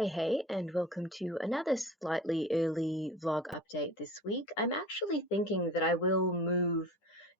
Hey, and welcome to another slightly early vlog update this week. I'm actually thinking that I will move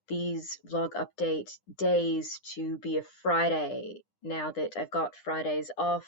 these vlog update days to be a Friday now that I've got Fridays off.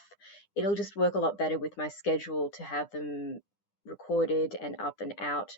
It'll just work a lot better with my schedule to have them recorded and up and out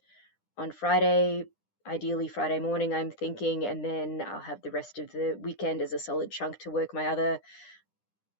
on Friday, ideally Friday morning, I'm thinking, and then I'll have the rest of the weekend as a solid chunk to work my other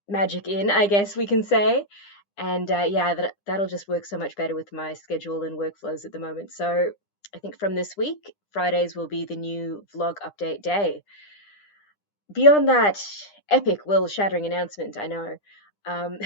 magic in, I guess we can say. And yeah, that'll just work so much better with my schedule and workflows at the moment. So I think from this week, Fridays will be the new vlog update day. Beyond that, epic, world-shattering announcement, I know. Um,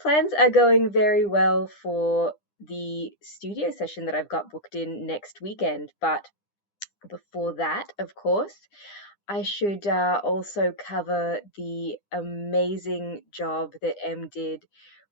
Plans are going very well for the studio session that I've got booked in next weekend, but before that, of course, I should also cover the amazing job that Em did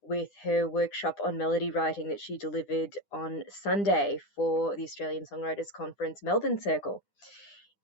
with her workshop on melody writing that she delivered on Sunday for the Australian Songwriters Conference Melbourne Circle.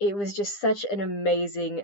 It was just such an amazing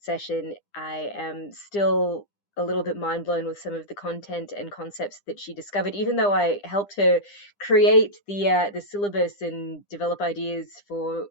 session. I am still a little bit mind blown with some of the content and concepts that she discovered, even though I helped her create the syllabus and develop ideas for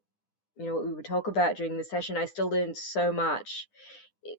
what we would talk about during the session. I still learned so much.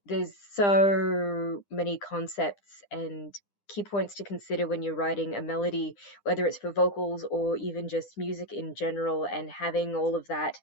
There's so many concepts and key points to consider when you're writing a melody, whether it's for vocals or even just music in general, and having all of that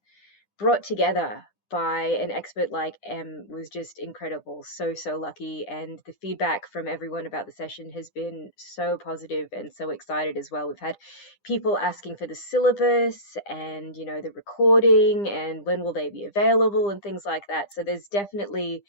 brought together by an expert like Em was just incredible. So lucky. And the feedback from everyone about the session has been so positive and so excited as well. We've had people asking for the syllabus and, the recording and when will they be available and things like that. So there's definitely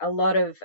a lot of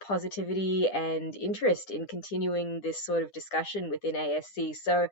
positivity and interest in continuing this sort of discussion within ASC. So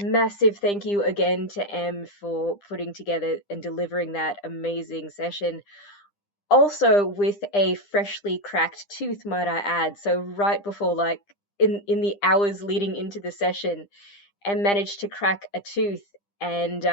massive thank you again to Em for putting together and delivering that amazing session. Also with a freshly cracked tooth, might I add. So right before, like in the hours leading into the session, Em managed to crack a tooth. And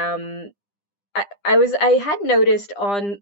I had noticed on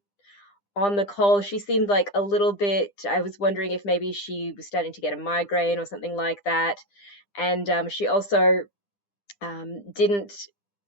the call, she seemed like a little bit, I was wondering if maybe she was starting to get a migraine or something like that. And she also didn't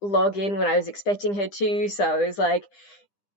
log in when I was expecting her to. So I was like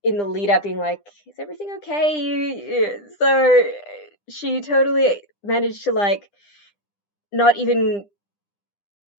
in the lead up being like, is everything okay? So she totally managed to like not even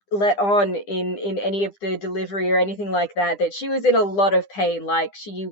let on in any of the delivery or anything like that she was in a lot of pain. Like she's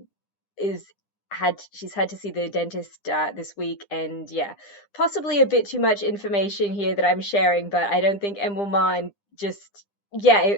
had to see the dentist this week, and yeah, possibly a bit too much information here that I'm sharing, but I don't think Em will mind. Just yeah,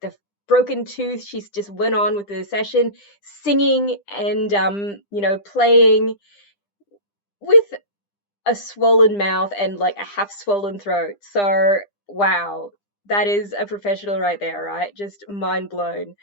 the broken tooth, she's just went on with the session singing and playing with a swollen mouth and like a half swollen throat. So wow, that is a professional right there, right? Just mind blown.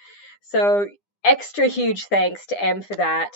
So extra huge thanks to Em for that,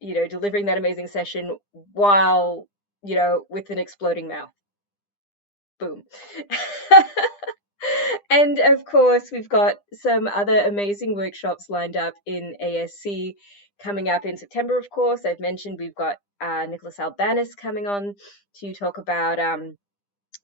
delivering that amazing session while, with an exploding mouth. Boom. And of course, we've got some other amazing workshops lined up in ASC coming up in September, of course. I've mentioned we've got Nicholas Albanis coming on to talk about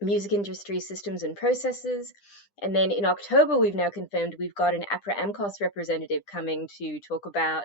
music industry systems and processes. And then in October, we've now confirmed we've got an APRA AMCOS representative coming to talk about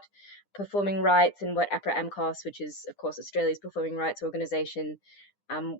performing rights and what APRA AMCOS, which is, of course, Australia's performing rights organisation,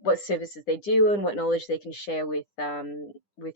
what services they do and what knowledge they can share with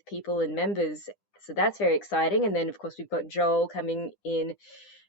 people and members. So that's very exciting. And then, of course, we've got Joel coming in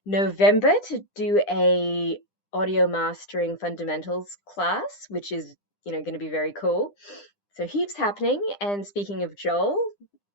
November to do a audio mastering fundamentals class, which is going to be very cool. So heaps happening. And speaking of Joel,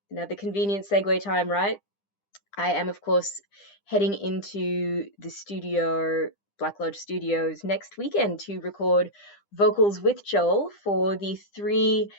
another convenient segue time, right? I am, of course, heading into the studio, Black Lodge Studios, next weekend to record vocals with Joel for the 3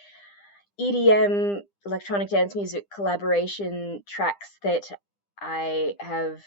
EDM electronic dance music collaboration tracks that I have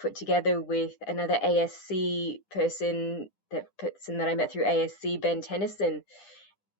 put together with another ASC person that I met through ASC, Ben Tennyson.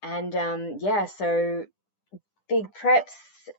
And yeah, so big preps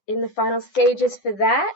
in the final stages for that.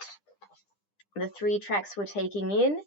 The 3 tracks we're taking in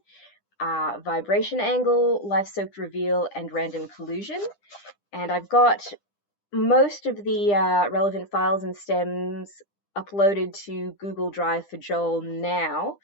are Vibration Angle, Life Soaked Reveal, and Random Collusion. And I've got most of the relevant files and stems uploaded to Google Drive for Joel now.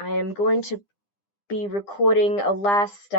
I am going to be recording a last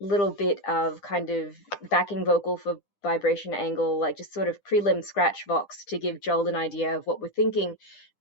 little bit of kind of backing vocal for vibration angle, like just sort of prelim scratch vox to give Joel an idea of what we're thinking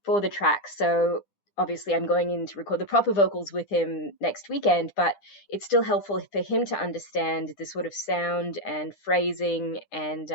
for the track. So obviously I'm going in to record the proper vocals with him next weekend, but it's still helpful for him to understand the sort of sound and phrasing and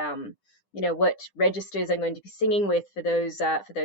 what registers I'm going to be singing with for those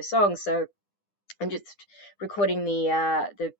songs. So I'm just recording the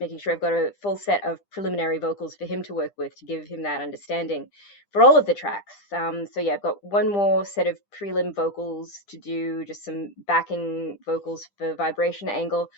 making sure I've got a full set of preliminary vocals for him to work with to give him that understanding for all of the tracks. So yeah, I've got one more set of prelim vocals to do, just some backing vocals for vibration angle,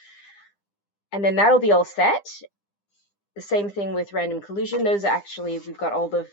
and then that'll be all set. The same thing with random collision. Those are actually I've got all the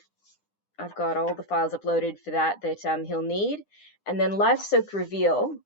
files uploaded for that he'll need, and then live soak reveal.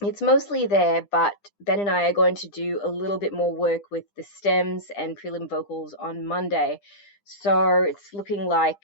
It's mostly there, but Ben and I are going to do a little bit more work with the stems and prelim vocals on Monday. So it's looking like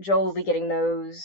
Joel will be getting those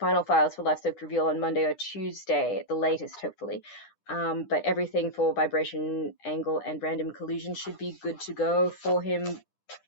final files for Live Soak Reveal on Monday or Tuesday at the latest, hopefully. But everything for vibration, angle, and random collision should be good to go for him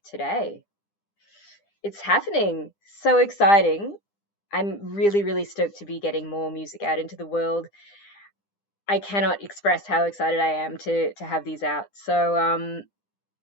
today. It's happening. So exciting. I'm really, really stoked to be getting more music out into the world. I cannot express how excited I am to have these out. So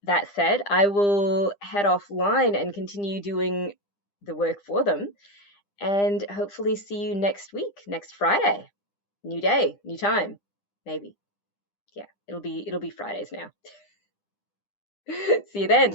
that said, I will head offline and continue doing the work for them, and hopefully see you next week, next Friday. New day, new time, maybe. Yeah, it'll be Fridays now. See you then.